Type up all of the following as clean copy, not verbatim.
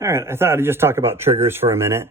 All right, I thought I'd just talk about triggers for a minute.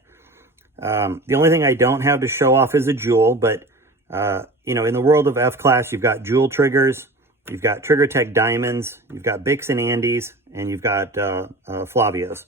The only thing I don't have to show off is a jewel, but in the world of F-Class, you've got jewel triggers, you've got TriggerTech Diamonds, you've got BixN Andys, and you've got Flavios.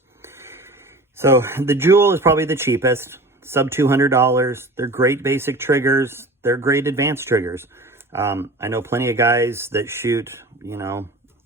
So the jewel is probably the cheapest, sub $200. They're great basic triggers. They're great advanced triggers. I know plenty of guys that shoot,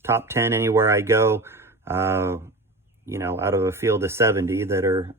top 10 anywhere I go, out of a field of 70 that are,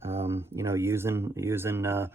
using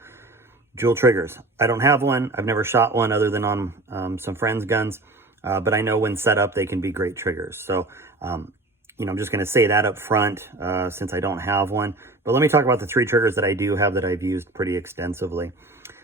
jewel triggers. I don't have one. I've never shot one other than on some friends' guns, but I know when set up, they can be great triggers. So, I'm just going to say that up front since I don't have one. But let me talk about the three triggers that I do have that I've used pretty extensively.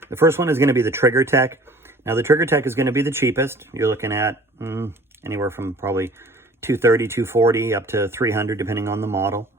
The first one is going to be the TriggerTech. Now, the TriggerTech is going to be the cheapest. You're looking at anywhere from probably $230, $240 up to $300, depending on the model.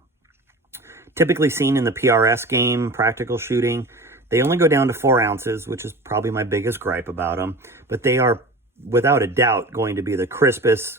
Typically seen in the PRS game, practical shooting. They only go down to 4 ounces, which is probably my biggest gripe about them. But they are, without a doubt, going to be the crispest,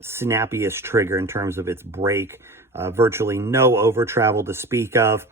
snappiest trigger in terms of its break. Virtually no over travel to speak of.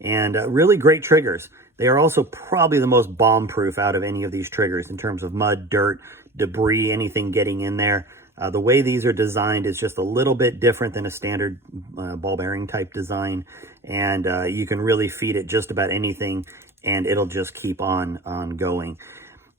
And really great triggers. They are also probably the most bomb-proof out of any of these triggers in terms of mud, dirt, debris, anything getting in there. The way these are designed is just a little bit different than a standard ball bearing type design. And you can really feed it just about anything and it'll just keep on going.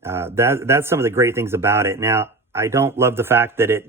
That's some of the great things about it. Now, I don't love the fact that it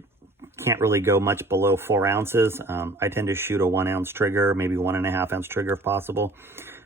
can't really go much below 4 ounces. I tend to shoot a 1 ounce trigger, maybe 1.5 ounce trigger if possible.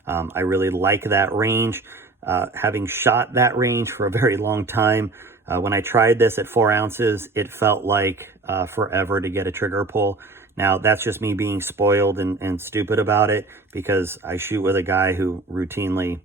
I really like that range. Having shot that range for a very long time, when I tried this at 4 ounces, it felt like forever to get a trigger pull. Now, that's just me being spoiled and stupid about it because I shoot with a guy who routinely,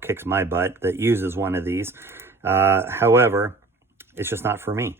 kicks my butt that uses one of these. However, it's just not for me.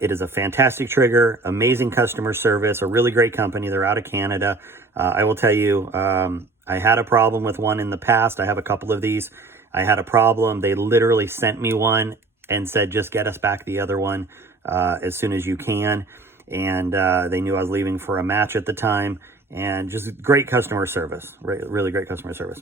It is a fantastic trigger, amazing customer service, a really great company. They're out of Canada. I will tell you, I had a problem with one in the past. I have a couple of these. I had a problem. They literally sent me one and said, just get us back the other one as soon as you can. And they knew I was leaving for a match at the time. And just great customer service, really great customer service.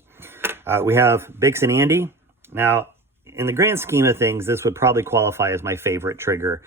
We have BixN Andy. Now, in the grand scheme of things, this would probably qualify as my favorite trigger,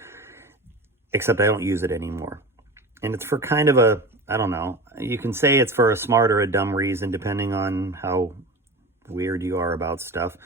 except I don't use it anymore. And it's for kind of a, I don't know, you can say it's for a smart or a dumb reason, depending on how weird you are about stuff.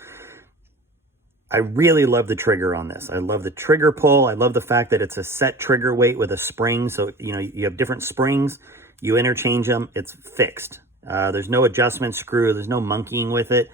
I really love the trigger on this. I love the trigger pull. I love the fact that it's a set trigger weight with a spring. So, you have different springs, you interchange them, it's fixed. There's no adjustment screw, there's no monkeying with it.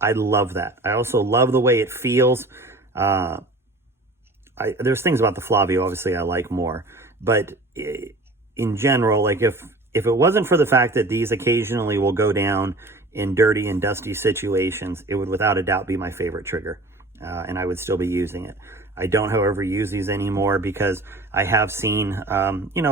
I love that. I also love the way it feels. There's things about the Flavio, obviously, I like more. But in general, like if it wasn't for the fact that these occasionally will go down in dirty and dusty situations, it would without a doubt be my favorite trigger. And I would still be using it. I don't, however, use these anymore because I have seen,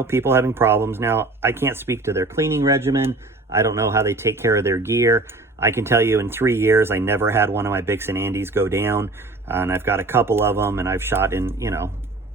people having problems. Now, I can't speak to their cleaning regimen. I don't know how they take care of their gear. I can tell you in 3 years, I never had one of my BixN Andys go down. And I've got a couple of them, and I've shot in,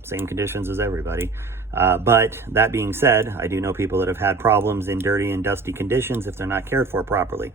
same conditions as everybody. But that being said, I do know people that have had problems in dirty and dusty conditions if they're not cared for properly.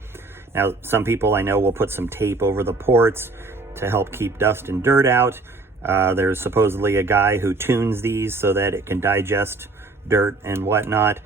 Now, some people I know will put some tape over the ports to help keep dust and dirt out. There's supposedly a guy who tunes these so that it can digest dirt and whatnot.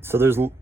So there's, I'm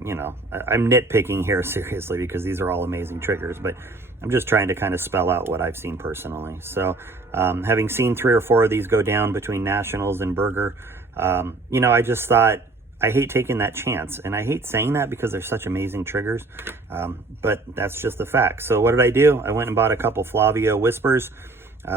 nitpicking here seriously because these are all amazing triggers, but I'm just trying to kind of spell out what I've seen personally. So having seen 3 or 4 of these go down between Nationals and Burger, I just thought, I hate taking that chance. And I hate saying that because they're such amazing triggers, but that's just the fact. So what did I do? I went and bought a couple Flavio Whispers.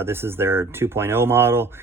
This is their 2.0 model.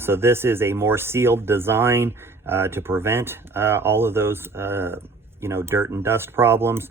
So this is a more sealed design to prevent all of those, dirt and dust problems.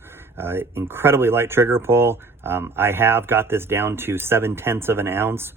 Incredibly light trigger pull. I have got this down to 0.7 of an ounce.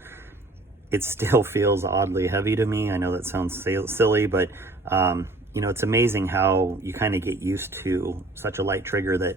It still feels oddly heavy to me. I know that sounds silly, but it's amazing how you kind of get used to such a light trigger that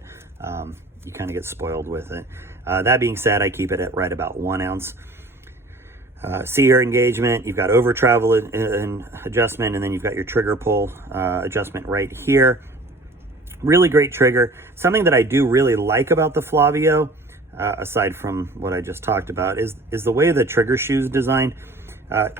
you kind of get spoiled with it. That being said, I keep it at right about 1 ounce. Sear engagement, you've got over travel and adjustment, and then you've got your trigger pull adjustment right here. Really great trigger. Something that I do really like about the Flavio, aside from what I just talked about, is the way the trigger shoe's designed.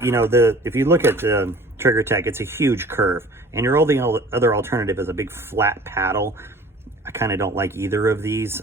You know, if you look at TriggerTech, it's a huge curve, and your only other alternative is a big flat paddle. I kind of don't like either of these.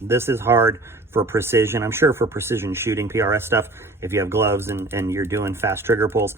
This is hard for precision. I'm sure for precision shooting, PRS stuff, if you have gloves and you're doing fast trigger pulls,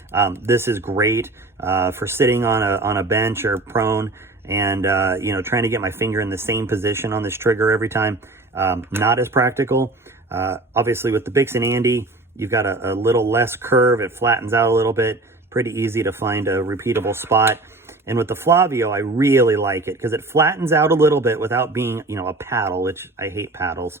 this is great for sitting on a bench or prone and, you know, trying to get my finger in the same position on this trigger every time. Not as practical. Obviously with the BixN Andy, you've got a little less curve. It flattens out a little bit. Pretty easy to find a repeatable spot. And with the Flavio, I really like it because it flattens out a little bit without being, you know, a paddle, which I hate paddles.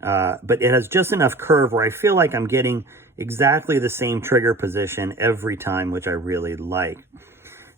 But it has just enough curve where I feel like I'm getting exactly the same trigger position every time, which I really like.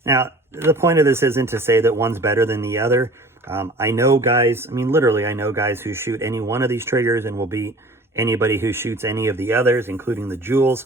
Now, the point of this isn't to say that one's better than the other. I know guys, I mean, literally, I know guys who shoot any one of these triggers and will beat anybody who shoots any of the others, including the jewels.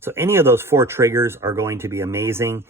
So any of those 4 triggers are going to be amazing.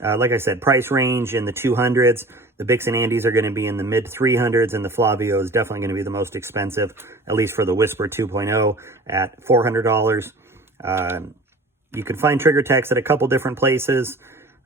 Like I said, price range in the 200s. The BixN Andys are going to be in the mid 300s, and the Flavio is definitely going to be the most expensive, at least for the Whisper 2.0 at $400. You can find TriggerTechs at a couple different places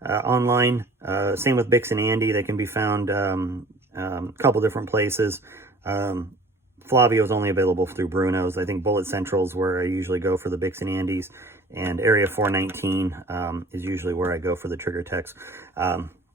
online. Same with BixN Andy. They can be found a couple different places. Flavio is only available through Bruno's. I think Bullet Central's where I usually go for the BixN Andys, and Area 419 is usually where I go for the TriggerTechs.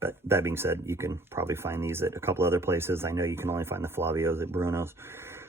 But that being said, you can probably find these at a couple other places. I know you can only find the Flavios at Bruno's.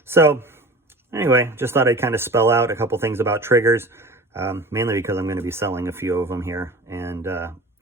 So anyway, just thought I'd kind of spell out a couple things about triggers, mainly because I'm going to be selling a few of them here, and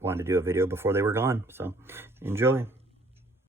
wanted to do a video before they were gone. So enjoy.